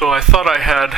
So I thought I had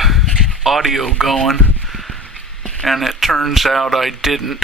audio going, and it turns out I didn't.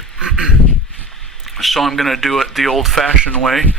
So I'm going to do it the old-fashioned way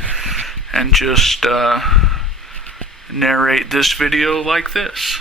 and just narrate this video like this.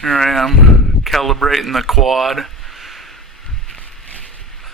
Here I am calibrating the quad.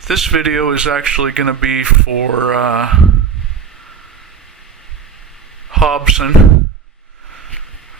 This video is actually going to be for Hubsan,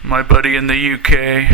my buddy in the UK.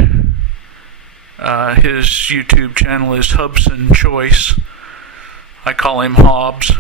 His YouTube channel is Hubsan Choice. I call him Hobbs.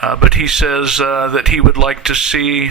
But he says that he would like to see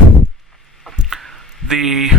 the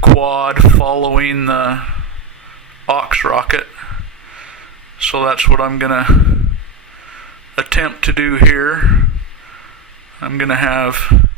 quad following the aux rocket. So that's what I'm going to attempt to do here. I'm going to have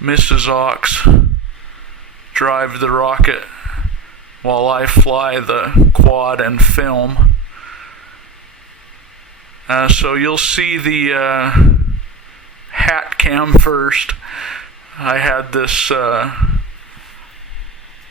Mrs. Aux drive the rocket while I fly the quad and film. So you'll see the hat cam first. I had this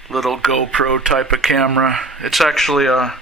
little GoPro type of camera. It's actually a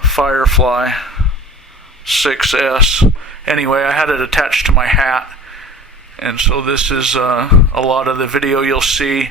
Firefly 6S. Anyway, I had it attached to my hat, and so this is a lot of the video you'll see.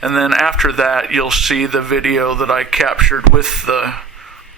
And then after that, you'll see the video that I captured with the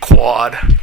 quad.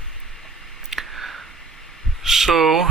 So,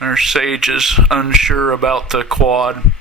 our Sage is unsure about the quad,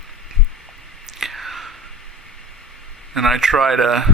and I try to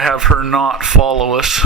have her not follow us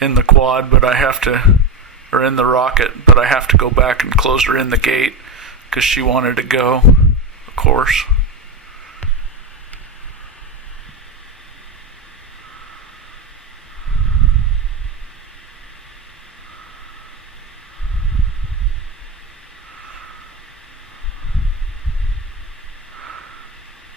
in the quad, but I have to, or in the rocket, but I have to go back and close her in the gate because she wanted to go, of course.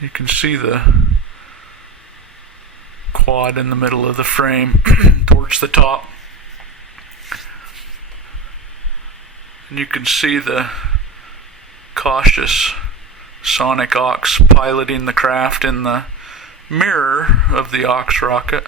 You can see the quad in the middle of the frame towards the top. And you can see the cautious sonic aux piloting the craft in the mirror of the aux rocket.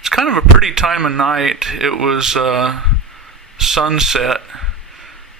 It's kind of a pretty time of night. It was sunset,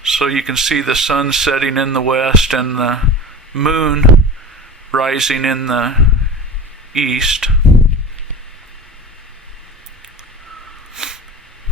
so you can see the sun setting in the west and the moon rising in the east.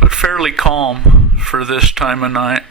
But fairly calm for this time of night,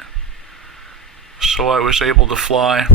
so I was able to fly.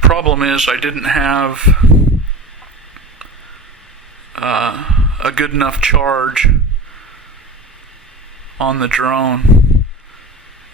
Problem is, I didn't have a good enough charge on the drone.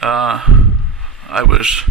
I was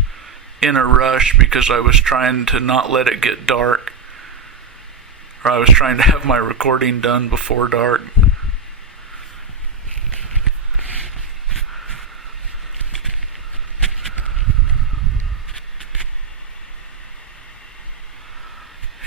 in a rush because I was trying to not let it get dark, or I was trying to have my recording done before dark.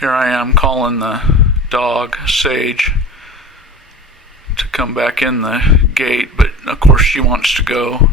Here I am calling the dog, Sage, to come back in the gate, but of course she wants to go,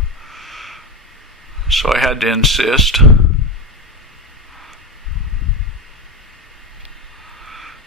so I had to insist.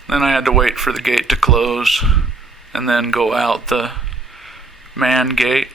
Then I had to wait for the gate to close and then go out the man gate.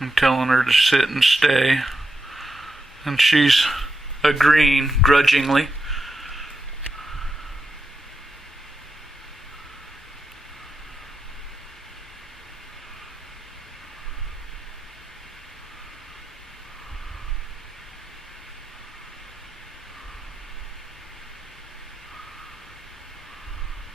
I'm telling her to sit and stay, and she's agreeing grudgingly.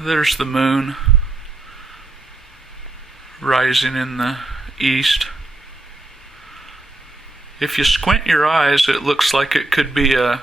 There's the moon rising in the east. If you squint your eyes, it looks like it could be a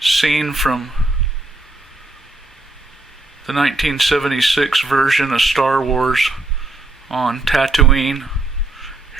scene from the 1976 version of Star Wars on Tatooine.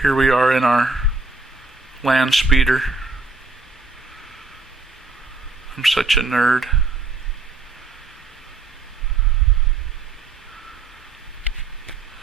Here we are in our land speeder. I'm such a nerd.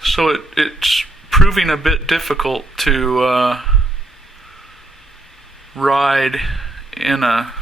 So it's proving a bit difficult to ride in a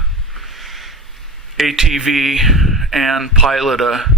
ATV and pilot a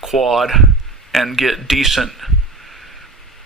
quad and get decent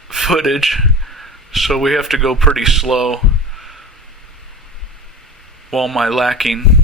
footage. So we have to go pretty slow while my lacking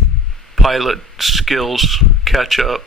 pilot skills catch up.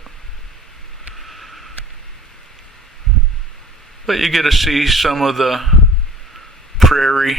But you get to see some of the prairie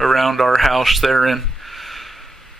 around our house there in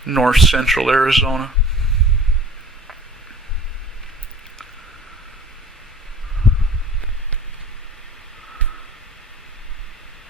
north central Arizona.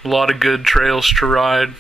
A lot of good trails to ride.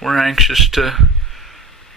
We're anxious to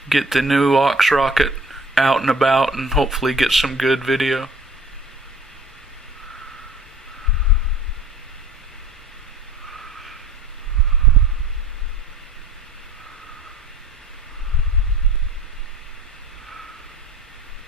get the new Ox rocket out and about and hopefully get some good video.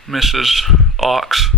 Mrs. Ox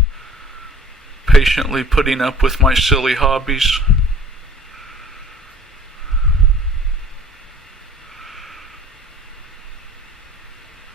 patiently putting up with my silly hobbies.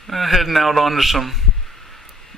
Heading out onto some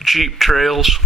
Jeep trails.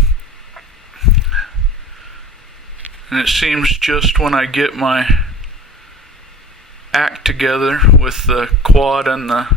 And it seems just when I get my act together with the quad and the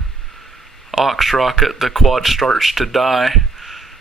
Ox rocket, the quad starts to die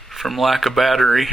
from lack of battery.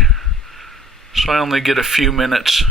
So I only get a few minutes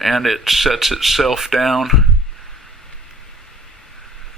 and it sets itself down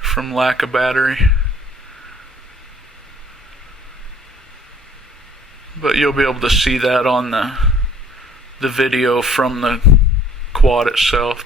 from lack of battery. But you'll be able to see that on the video from the quad itself.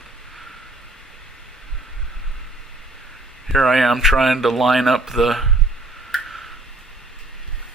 Here I am trying to line up the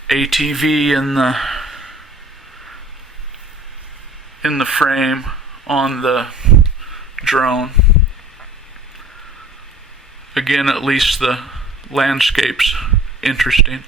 ATV in the frame on the drone. Again, at least the landscape's interesting.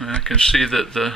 And I can see that the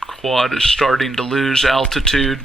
quad is starting to lose altitude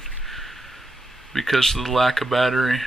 because of the lack of battery.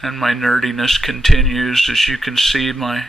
And my nerdiness continues, as you can see my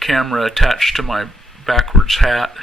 camera attached to my backwards hat.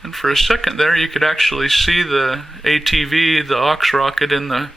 And for a second there, you could actually see the ATV, the Ox rocket, in the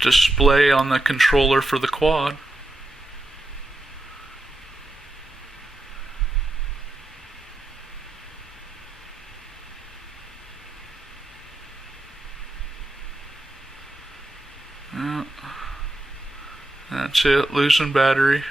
display on the controller for the quad. Well, that's it, losing battery.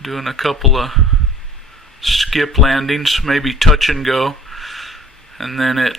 Doing a couple of skip landings, maybe touch and go, and then it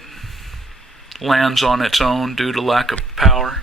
lands on its own due to lack of power.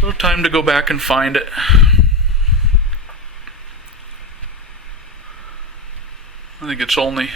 So time to go back and find it. I think it's only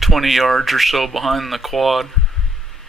20 yards or so behind the quad.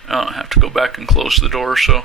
I have to go back and close the door so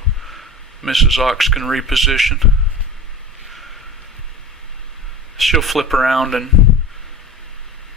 Mrs. Ox can reposition. She'll flip around and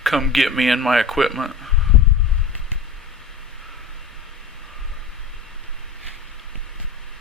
come get me and my equipment.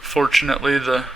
Fortunately, the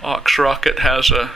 Ox rocket has a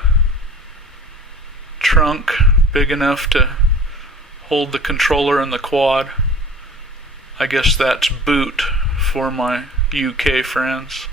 trunk big enough to hold the controller and the quad. I guess that's boot for my UK friends.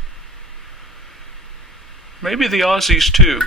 Maybe the Aussies too.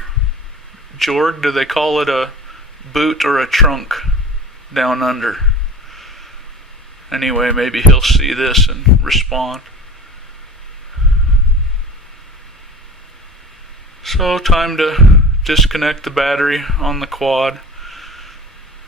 Jorg, do they call it a boot or a trunk down under. Anyway, maybe he'll see this and respond. So, time to disconnect the battery on the quad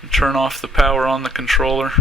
and turn off the power on the controller.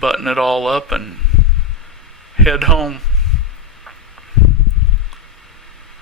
Button it all up and head home.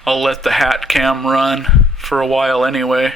I'll let the hat cam run for a while anyway,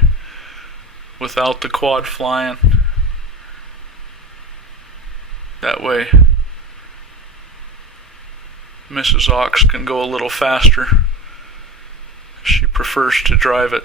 without the quad flying. That way Mrs. Ox can go a little faster. She prefers to drive it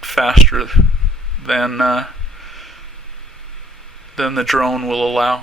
faster than the drone will allow.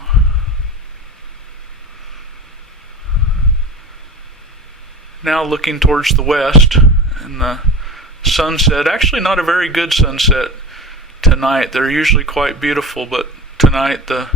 Now looking towards the west, and the sunset, actually not a very good sunset tonight. They're usually quite beautiful, but tonight the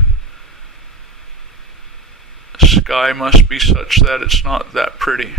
sky must be such that it's not that pretty.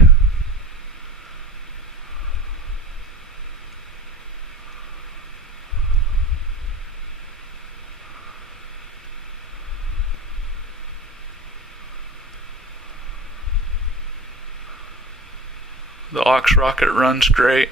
The Ox rocket runs great.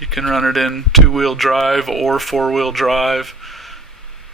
You can run it in 2-wheel drive or 4-wheel drive,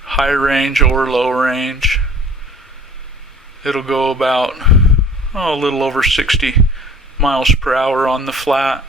high range or low range. It'll go about a little over 60 miles per hour on the flat.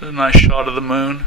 A nice shot of the moon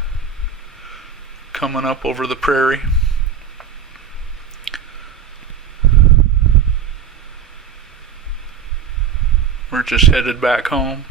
coming up over the prairie. We're just headed back home.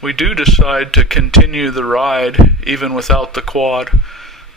We do decide to continue the ride even without the quad,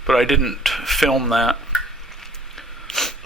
but I didn't film that.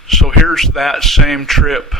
So here's that same trip,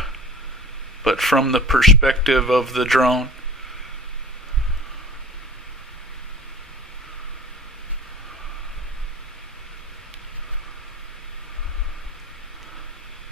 but from the perspective of the drone.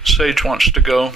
Sage wants to go.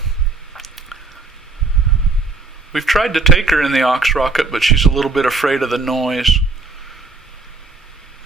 We've tried to take her in the Ox rocket, but she's a little bit afraid of the noise.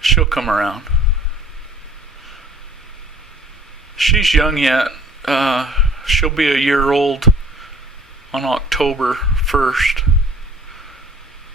She'll come around. She's young yet. She'll be a year old on October 1st.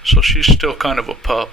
So she's still kind of a pup.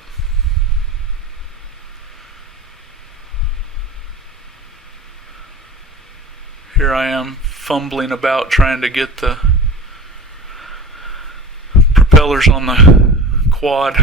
Here I am fumbling about trying to get the propellers on the quad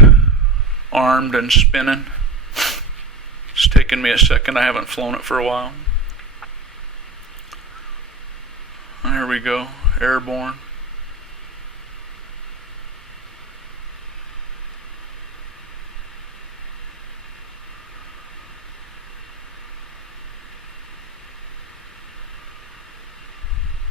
armed and spinning. It's taken me a second. I haven't flown it for a while. There we go, airborne.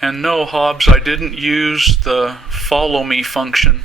And no, Hobbs, I didn't use the follow me function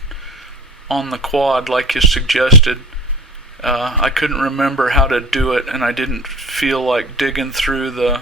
on the quad like you suggested. I couldn't remember how to do it, and I didn't feel like digging through the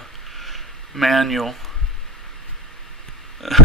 manual.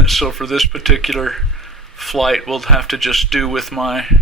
So for this particular flight, we'll have to just do with my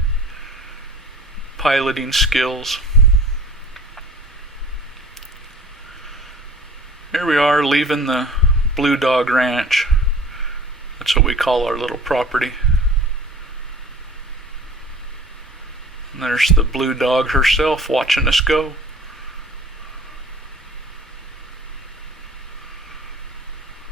piloting skills. Here we are leaving the Blue Dog Ranch. That's what we call our little property. And there's the blue dog herself watching us go.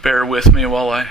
Bear with me while I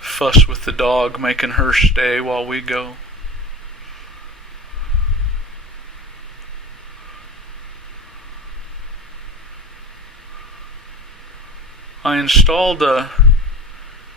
fuss with the dog, making her stay while we go. I installed a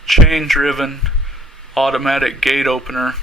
chain-driven automatic gate opener,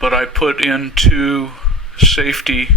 but I put in 2 safety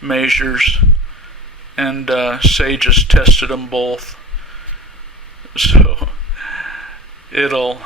measures and Sage has tested them both. So it'll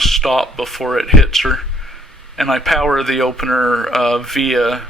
stop before it hits her. And I power the opener via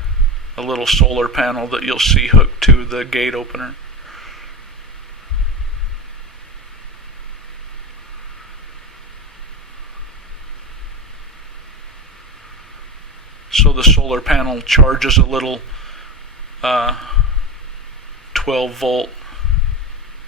a little solar panel that you'll see hooked to the gate opener. So the solar panel charges a little 12-volt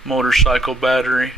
motorcycle battery.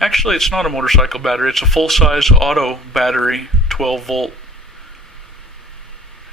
Actually, it's not a motorcycle battery, it's a full-size auto battery, 12-volt.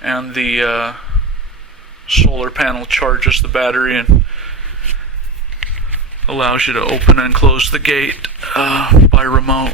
And the solar panel charges the battery and allows you to open and close the gate by remote.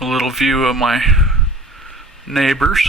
A little view of my neighbors.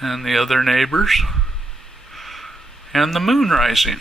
And the other neighbors. And the moon rising.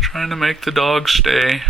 Trying to make the dog stay.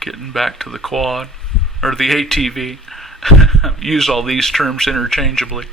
Getting back to the quad, or the ATV. Use all these terms interchangeably.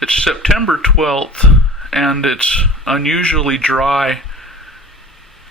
It's September 12th, and it's unusually dry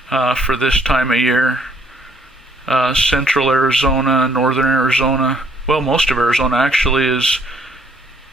for this time of year. Central Arizona, northern Arizona, well, most of Arizona actually is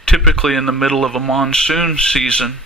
typically in the middle of a monsoon season,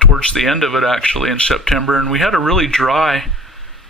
towards the end of it actually in September, and we had a really dry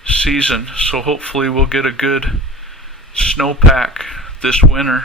season, so hopefully we'll get a good snowpack this winter.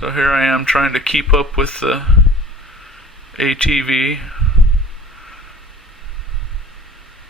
So here I am trying to keep up with the ATV,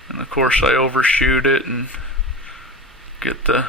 and of course I overshoot it and get the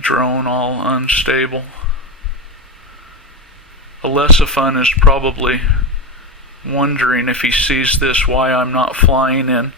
drone all unstable. Alessafun is probably wondering, if he sees this, why I'm not flying in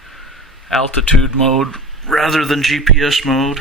altitude mode rather than GPS mode.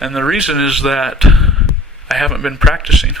And the reason is that I haven't been practicing.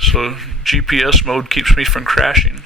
So GPS mode keeps me from crashing.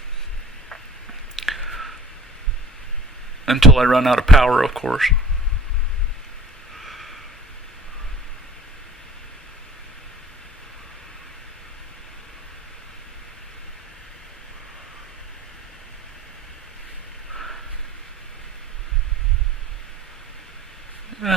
Until I run out of power, of course.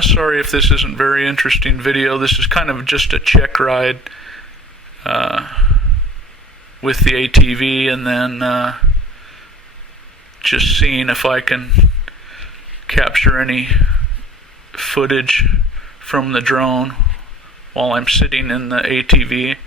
Sorry if this isn't a very interesting video. This is kind of just a check ride with the ATV, and then just seeing if I can capture any footage from the drone while I'm sitting in the ATV.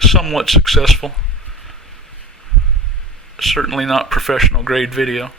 Somewhat successful. Certainly not professional grade video.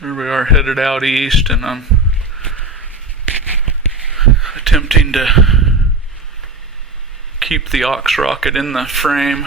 Here we are headed out east, and I'm attempting to keep the aux rocket in the frame.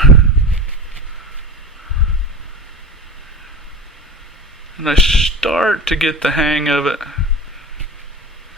And I start to get the hang of it,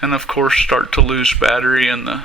and of course start to lose battery in the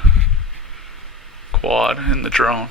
quad, in the drone.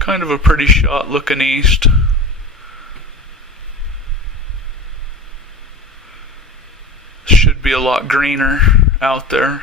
Kind of a pretty shot looking east. Should be a lot greener out there.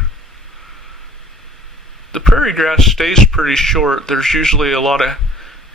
the prairie grass stays pretty short. There's usually a lot of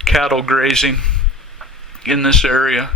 cattle grazing in this area.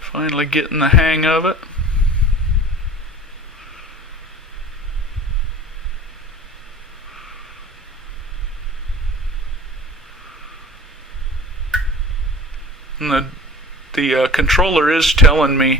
Finally getting the hang of it. And the controller is telling me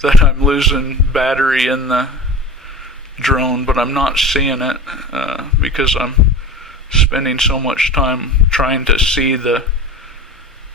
that I'm losing battery in the drone, but I'm not seeing it because I'm spending so much time trying to see the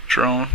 drone.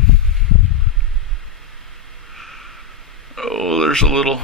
Oh, there's a little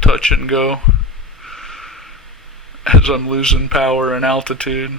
touch and go as I'm losing power and altitude.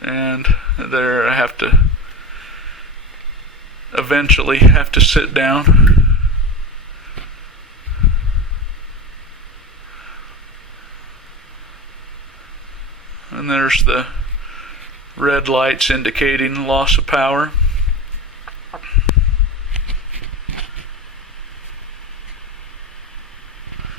And there I have to eventually have to sit down. And there's the red lights indicating loss of power.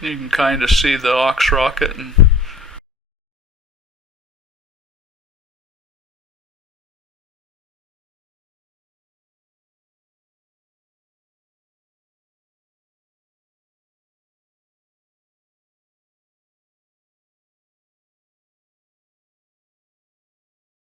You can kind of see the aux rocket and